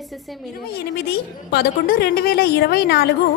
28/11/2024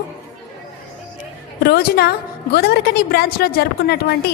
రోజున గోదావరికని బ్రాంచ్లో జరుపుకున్నటువంటి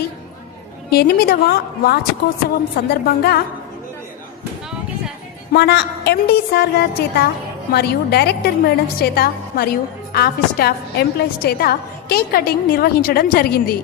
8వ వార్షికోత్సవం సందర్భంగా మన ఎండి సార్ గారి చేత మరియు డైరెక్టర్ మేడమ్స్ చేత మరియు ఆఫీస్ స్టాఫ్ ఎంప్లాయీస్ చేత కేక్ కటింగ్ నిర్వహించడం జరిగింది.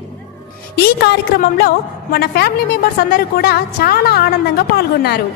ఈ కార్యక్రమంలో మన ఫ్యామిలీ మెంబర్స్ అందరూ కూడా చాలా ఆనందంగా పాల్గొన్నారు.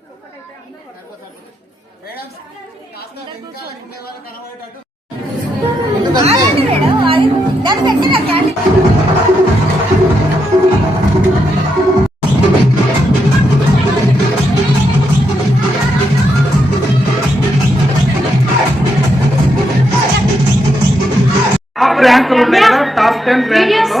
ర్యాంకులు ఉన్నాయి కదా, టాప్ 10 ర్యాంకుల్లో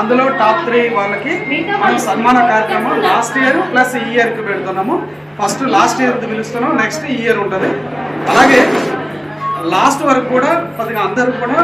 అందులో టాప్ 3 వాళ్ళకి మనం సన్మాన కార్యక్రమం లాస్ట్ ఇయర్ ప్లస్ ఈ ఇయర్కి పెడుతున్నాము. ఫస్ట్ లాస్ట్ ఇయర్ పిలుస్తున్నాం, నెక్స్ట్ ఈ ఇయర్ ఉంటుంది. అలాగే లాస్ట్ వరకు కూడా కొద్దిగా అందరూ కూడా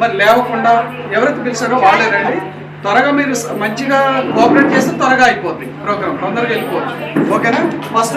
మరి లేవకుండా ఎవరైతే పిలిచారో వాళ్ళే రండి. త్వరగా మీరు మంచిగా కోఆపరేట్ చేస్తే త్వరగా అయిపోద్ది ప్రోగ్రామ్, తొందరగా వెళ్ళిపోవచ్చు. ఓకేనా? ఫస్ట్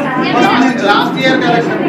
లాస్ట్ ఇయర్ కలెక్షన్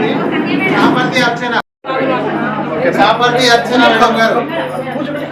చాపర్తి అర్చన మేడం గారు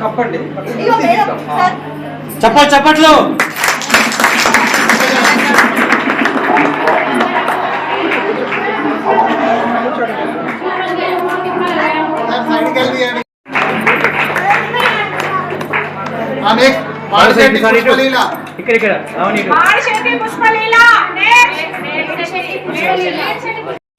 కప్పండి. చప్పట్లు.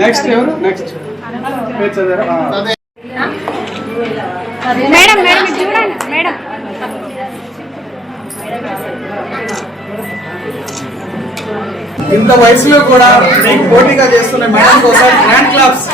నెక్స్ట్ ఎవరు? నెక్స్ట్ మేడం మేడం చూడండి మేడం. ఇంత వయసులో కూడా మీకు పోటీగా చేస్తున్న మేడం కోసం గ్రాండ్ క్లాప్స్.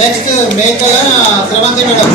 నెక్స్ట్ మేకల శ్రవంతి మేడం.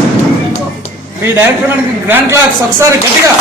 మీ డైరెక్టర్ మేడం గ్రాండ్ క్లాప్స్ ఒకసారి గట్టిగా.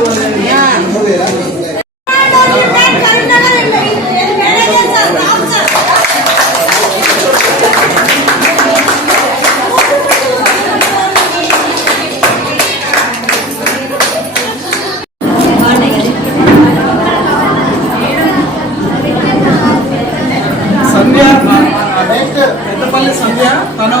పెద్దపల్లి సంధ్య తను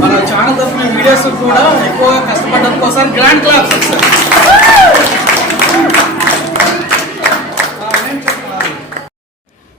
మన ఛానల్ తరఫున వీడియోస్ కూడా ఎక్కువగా కష్టపడడం కోసం గ్రాండ్ క్లాప్స్ వస్తారు.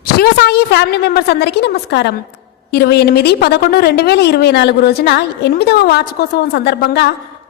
శివసాయి ఫ్యామిలీ మెంబర్స్ అందరికీ నమస్కారం. 28/11/2024 రోజున 8వ వార్షికోత్సవం సందర్భంగా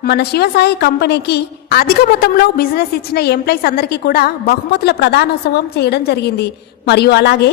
మన శివసాయి కంపెనీకి అధిక మొత్తంలో బిజినెస్ ఇచ్చిన ఎంప్లాయీస్ అందరికీ కూడా బహుమతుల ప్రధానోత్సవం చేయడం జరిగింది. మరియు అలాగే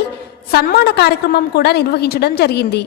సన్మాన కార్యక్రమం కూడా నిర్వహించడం జరిగింది.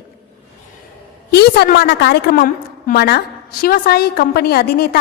ఈ సన్మాన కార్యక్రమం మన శివసాయి కంపెనీ అధినేత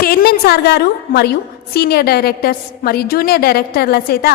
చైర్మన్ సార్ గారు మరియు సీనియర్ డైరెక్టర్స్ మరియు జూనియర్ డైరెక్టర్ల చేత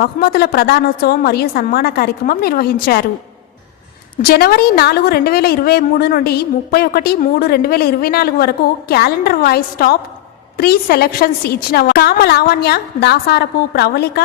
బహుమతుల ప్రధానోత్సవం మరియు సన్మాన కార్యక్రమం నిర్వహించారు. జనవరి 4, 2023 నుండి 31, 3, 2024 వరకు క్యాలెండర్ వైజ్ టాప్ 3 సెలక్షన్స్ ఇచ్చిన కామ లావణ్య, దాసారపు ప్రవళిక,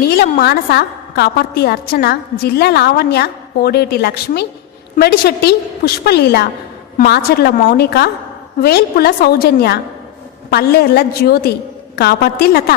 నీలం మానస, కాపర్తి అర్చన, జిల్లా లావణ్య, పోడేటి లక్ష్మి, మెడిశెట్టి పుష్పలీల, మాచర్ల మౌనిక, వేల్పుల సౌజన్య, పల్లేర్ల జ్యోతి, కాపర్తి లత,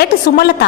ఏటి సుమలత,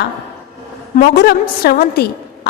మొగురం శ్రవంతి,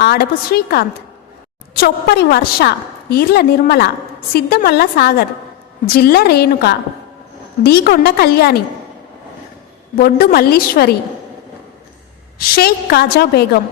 ఆడపు శ్రీకాంత్, చొప్పరి వర్ష, ఈర్ల నిర్మల, సిద్ధమల్ల సాగర్, జిల్లా రేణుక, దీకొండ కళ్యాణి, బొడ్డు మల్లీశ్వరి, షేక్ కాజా బేగం,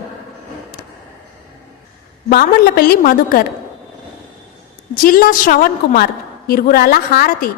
బామళ్లపల్లి మధుకర్, జిల్లా శ్రవణ్ కుమార్, ఇరుగురాల హారతి,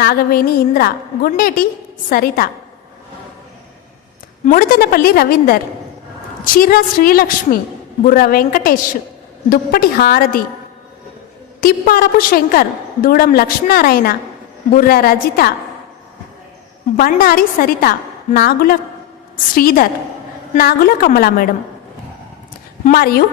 నాగవేణి ఇంద్ర, గుండేటి సరిత, ముడితనపల్లి రవీందర్, చిర్ర శ్రీలక్ష్మి, బుర్ర వెంకటేష్, దుప్పటి హారతి, తిప్పారపు శంకర్, దూడం లక్ష్మీనారాయణ, బుర్ర రజిత, బండారి సరిత, నాగుల శ్రీధర్, నాగుల కమల మేడం. మరియు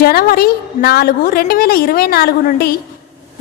జనవరి 4, 2024 నుండి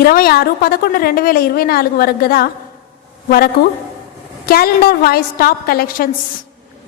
26/11/2024 వరకు క్యాలెండర్ వైజ్ టాప్ కలెక్షన్స్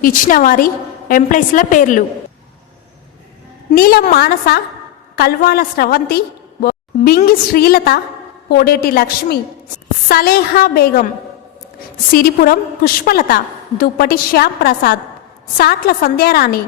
ఇచ్చిన వారి ఎంప్లాయీస్ల పేర్లు: నీలం మానస, కల్వాల స్రవంతి, బింగి శ్రీలత, పోడేటి లక్ష్మి, సలేహా బేగం, సిరిపురం పుష్పలత, దుప్పటి శ్యామ్ ప్రసాద్, సాట్ల సంధ్యారాణి,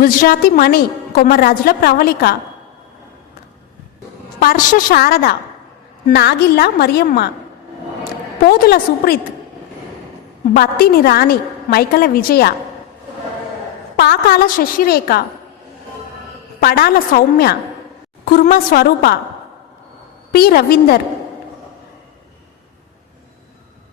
గుజరాతీ మణి, కొమర్రాజుల ప్రవళిక, పర్ష శారద, నాగిల్ల మరియమ్మ, పోతుల సుప్రీత్, బత్తిని రాణి, మైకల విజయ, పాకాల శశిరేఖ, పడాల సౌమ్య, కుర్మ స్వరూప, పి రవీందర్,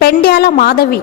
పెండ్యాల మాధవి,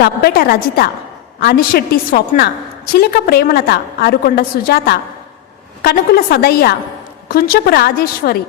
దబ్బెట రజిత, అనిశెట్టి స్వప్న, చిలక ప్రేమలత, అరుకొండ సుజాత, కనుకుల సదయ్య, కుంచపు రాజేశ్వరి,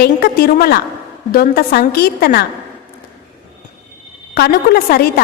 రెంక తిరుమల, దొంత సంకీర్తన, కనుకుల సరిత,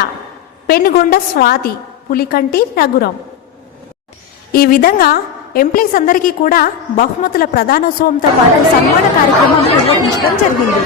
పెనుగొండ స్వాతి, పులికంటి రఘురం. ఈ విధంగా ఎంప్లాయీస్ అందరికీ కూడా బహుమతుల ప్రధానోత్సవంతో పాటు సన్మాన కార్యక్రమం నిర్వహించడం జరిగింది.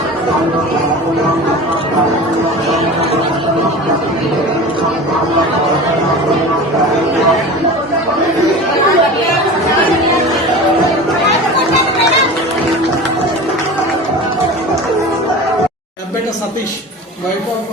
దబ్బెట సతీష్, వైఫ్ ఆఫ్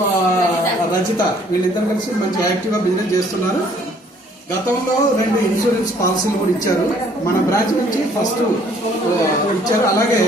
రజిత, వీళ్ళిద్దరు కలిసి మంచి యాక్టివ్గా బిజినెస్ చేస్తున్నారు. గతంలో 2 ఇన్సూరెన్స్ పాలసీలు కూడా ఇచ్చారు. మన బ్రాంచ్ నుంచి ఫస్ట్ ఇచ్చారు. అలాగే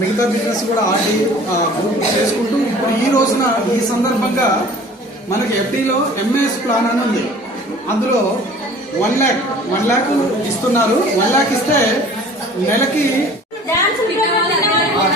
మిగతా బిజినెస్ కూడా ఆడి గ్రూప్ చేసుకుంటూ ఇప్పుడు ఈ రోజున ఈ సందర్భంగా మనకి ఎఫ్డీలో ఎంఏఎస్ ప్లాన్ అని ఉంది. అందులో 1 lakh ఇస్తున్నారు. 1 lakh ఇస్తే నెలకి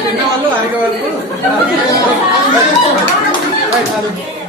తిన్న వాళ్ళు ఆగే వరకు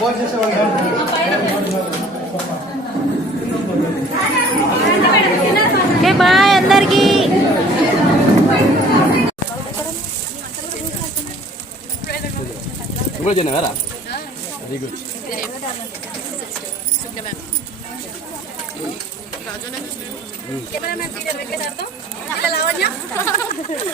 భోజనం చేసేవాళ్ళు. బాయ్ అందరికీ.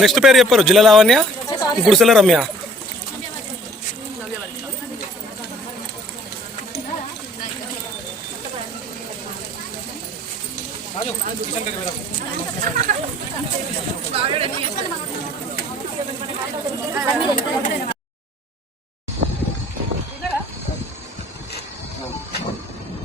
నెక్స్ట్ పేరు చెప్పారు. జిల్లా లావణ్య, గుడిసెల రమ్య.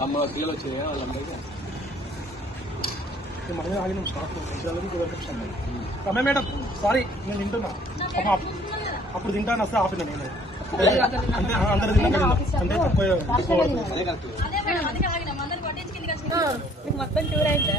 అమ్మ పిల్లలు వచ్చాయా వాళ్ళందరికీ? మనమే ఆగినాం స్టాక్. రమ్య మేడం సారీ, నేను తింటున్నా. అప్పుడు తింటాను వస్తే ఆపిన నేను. అంటే అందరు తిన్నాక అంటే తక్కువ మొత్తం టూర్ అయితే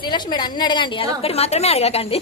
శ్రీలక్ష్మి మేడం అన్ని అడగండి, అది ఒక్కటి మాత్రమే అడగకండి.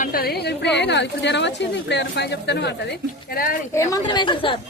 అంటది ఇప్పుడు ఏం కాదు, ఇప్పుడు జ్వరం వచ్చింది, ఇప్పుడు ఎవరి పై చెప్తాను అంటది. ఏ మంత్రం వేసింది సార్?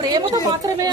ప్రేమతో మాత్రమే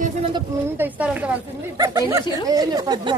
చేసినంత ఇంత ఇస్తారంత వలసింది ఏం చెప్పద్దు.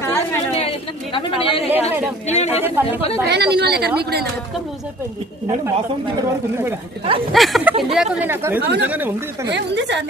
ఉంది సార్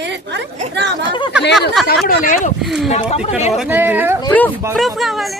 ప్రూఫ్ కావాలి.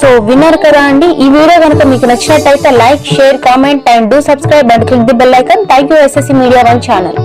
సో విన్నర్ కదా అండి. ఈ వీడియో కనుక మీకు నచ్చినట్టయితే like, share, comment and do subscribe and click the bell icon. Thank you SSC Media One channel.